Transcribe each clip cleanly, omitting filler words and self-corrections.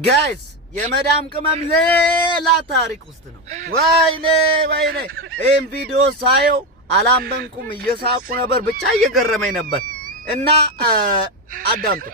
ጋይስ የመዳም ቅመም ሌላ ታሪክ ውስጥ ነው። ወይኔ ወይኔ! ይህን ቪዲዮ ሳየው አላመንኩም። እየሳቁ ነበር፣ ብቻ እየገረመኝ ነበር። እና አዳምጡ።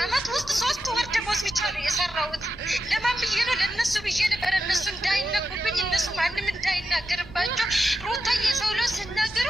አመት ውስጥ 3 ወር ደሞዝ ብቻ ነው የሰራሁት። ለማን ብዬ ነው? ለእነሱ ብዬ ነበር። እነሱ እንዳይነኩብኝ፣ እነሱ ማንም እንዳይናገርባቸው። ሩታዬ የሰው ለው ስናገሩ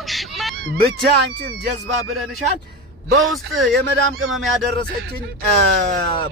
ብቻ አንቺን ጀዝባ ብለንሻል። በውስጥ የመዳም ቅመም ያደረሰችኝ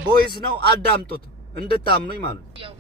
ቦይስ ነው። አዳምጡት እንድታምኑኝ ማለት ነው።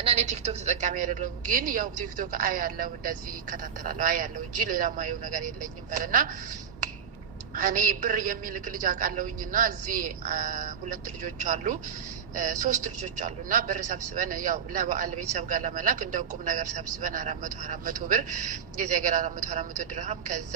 እና እኔ ቲክቶክ ተጠቃሚ አይደለሁም፣ ግን ያው ቲክቶክ አያለው፣ እንደዚህ እከታተላለሁ፣ አያለው እንጂ ሌላ ማየው ነገር የለኝም። በልና እኔ ብር የሚልክ ልጅ አውቃለሁኝ እና እዚህ 2 ልጆች አሉ 3 ልጆች አሉ እና ብር ሰብስበን ያው ለበዓል ቤተሰብ ጋር ለመላክ እንደ ቁም ነገር ሰብስበን 400 ብር የዚህ ሀገር 400 ድርሃም። ከዛ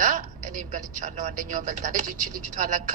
እኔም በልቻለሁ፣ አንደኛውን በልታለች። እቺ ልጅቷ ለካ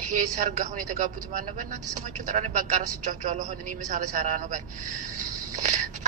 ይሄ ሰርግ አሁን የተጋቡት ማን ነው? በእናትህ ስማቸውን ጠራ። በቃ ረስቻቸዋለሁ። አሁን እኔ ምሳ ልሰራ ነው። በል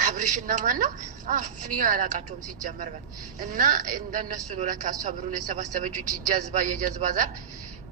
አብርሽና ማን ነው? እኔ አላውቃቸውም ሲጀመር። በል እና እንደነሱ ነው ለካ እሷ ብሩን የሰባሰበችው ጀዝባ፣ የጀዝባ ዛር።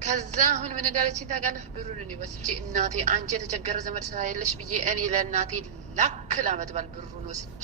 ከዛ አሁን ምን እንዳለችኝ ታውቃለህ? ብሩን እኔ ወስጄ እናቴ አንቺ የተቸገረ ዘመድ ስላለሽ ብዬ እኔ ለእናቴ ላክል አመት ባል ብሩን ወስጄ።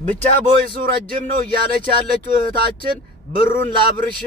ብቻ ቦይሱ ረጅም ነው እያለች ያለችው እህታችን ብሩን ለአብርሽ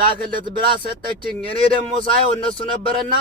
ላክለት ብላ ሰጠችኝ። እኔ ደግሞ ሳየው እነሱ ነበረና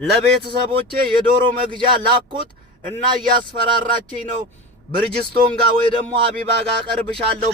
ለቤተሰቦቼ የዶሮ መግዣ ላኩት እና እያስፈራራችኝ ነው። ብርጅስቶን ጋር ወይ ደግሞ ሀቢባ ጋር ቀርብሻለሁ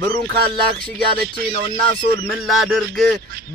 ብሩን ካላክሽ እያለችኝ ነው። እና ሶል ምን ላድርግ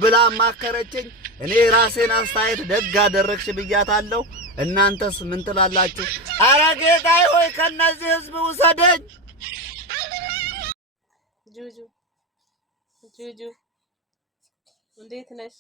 ብላ ማከረችኝ። እኔ ራሴን አስተያየት ደግ አደረግሽ ብያታለሁ። እናንተስ ምን ትላላችሁ? ኧረ ጌታዬ ሆይ ከነዚህ ህዝብ ውሰደኝ። ጁጁ እንዴት ነሽ?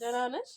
ደህና ነሽ?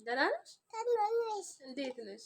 ደህና ነሽ? እንዴት ነሽ?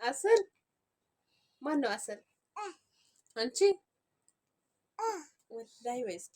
አሰል ማን ነው አሰል? አንቺ ወላሂ ወይ እስኪ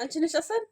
አንቺ ነሽ አሰል?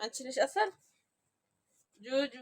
አንቺ ነሽ አሰል? ጁጁ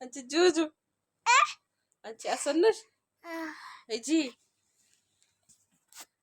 አንቺ ጁጁ አንቺ አሰል ነሽ? ሂጂ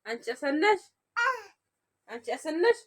አንቺ አሰል ነሽ? አንቺ አሰል ነሽ?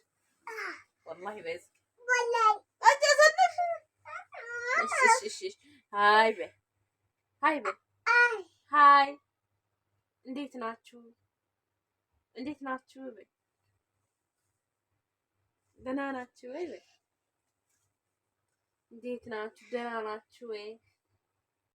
ወላሂ በይ አንቺ አሰል ነሽ? እሺ ሃይ በይ ሃይ እንዴት ናችሁ? እንዴት ናችሁ? በይ ደህና ናችሁ ወይ? በይ እንዴት ናችሁ? ደህና ናችሁ ወይ?